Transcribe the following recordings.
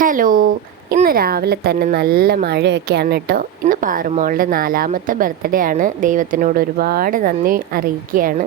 Hello. ഇന്ന് രാവിലെ തന്നെ നല്ല മഴയൊക്കെയാണ് കേട്ടോ. ഇന്ന് പാറുമോളുടെ 4ാമത്തെ ബർത്ത്ഡേ ആണ്. ദൈവത്തിനോട് ഒരുപാട് നന്ദി അറിയിക്കുകയാണ്.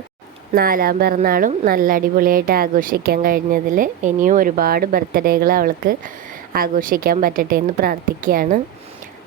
4ാം പിറന്നാളും നല്ല അടിപൊളിയായിട്ട് ആഘോഷിക്കാൻ കഴിഞ്ഞതിൽ ഇനിയും ഒരുപാട് ബർത്ത്ഡേകൾ അവൾക്ക് ആഘോഷിക്കാൻ പറ്റട്ടെ എന്ന് പ്രാർത്ഥിക്കുകയാണ്.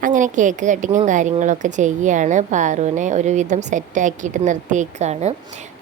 അങ്ങനെ കേക്ക് കട്ടിങ്ങും കാര്യങ്ങളൊക്കെ ചെയ്യുകയാണ്. പാറുവിനെ ഒരുവിധം സെറ്റാക്കിയിട്ട് നിർത്തിയേക്കാണ്.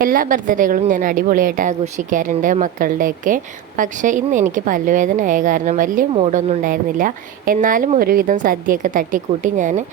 എല്ലാ ബർത്ത്ഡേകളും ഞാൻ അടിപൊളിയായിട്ട് ആഘോഷിക്കാറുണ്ട് മക്കളുടെയൊക്കെ. പക്ഷേ ഇന്ന് എനിക്ക് പല്ലുവേദന ആയ കാരണം വലിയ മൂഡൊന്നും ഉണ്ടായിരുന്നില്ല. എന്നാലും ഒരുവിധം സദ്യയൊക്കെ തട്ടിക്കൂട്ടി ഞാൻ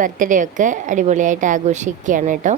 ബർത്ത്ഡേ ഒക്കെ അടിപൊളിയായിട്ട് ആഘോഷിക്കുകയാണ് കേട്ടോ.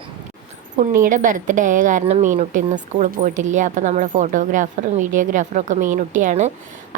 ഉണ്ണിയുടെ ബർത്ത്ഡേ ആയ കാരണം മീനുട്ടി ഇന്ന് സ്കൂളിൽ പോയിട്ടില്ല. അപ്പോൾ നമ്മുടെ ഫോട്ടോഗ്രാഫറും വീഡിയോഗ്രാഫറും ഒക്കെ മീനുട്ടിയാണ്.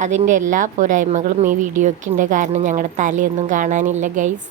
അതിൻ്റെ എല്ലാ പോരായ്മകളും ഈ വീഡിയോയ്ക്ക് ഉണ്ട്. കാരണം ഞങ്ങളുടെ തലയൊന്നും കാണാനില്ല ഗൈസ്.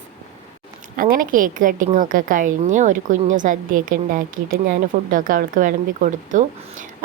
അങ്ങനെ കേക്ക് കട്ടിങ്ങും ഒക്കെ കഴിഞ്ഞ് ഒരു കുഞ്ഞു സദ്യയൊക്കെ ഉണ്ടാക്കിയിട്ട് ഞാൻ ഫുഡൊക്കെ അവൾക്ക് വിളമ്പി കൊടുത്തു.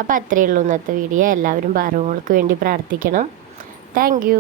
അപ്പോൾ അത്രയേ ഉള്ളൂ ഇന്നത്തെ വീഡിയോ. എല്ലാവരും പാറുമോൾക്ക് വേണ്ടി പ്രാർത്ഥിക്കണം. താങ്ക്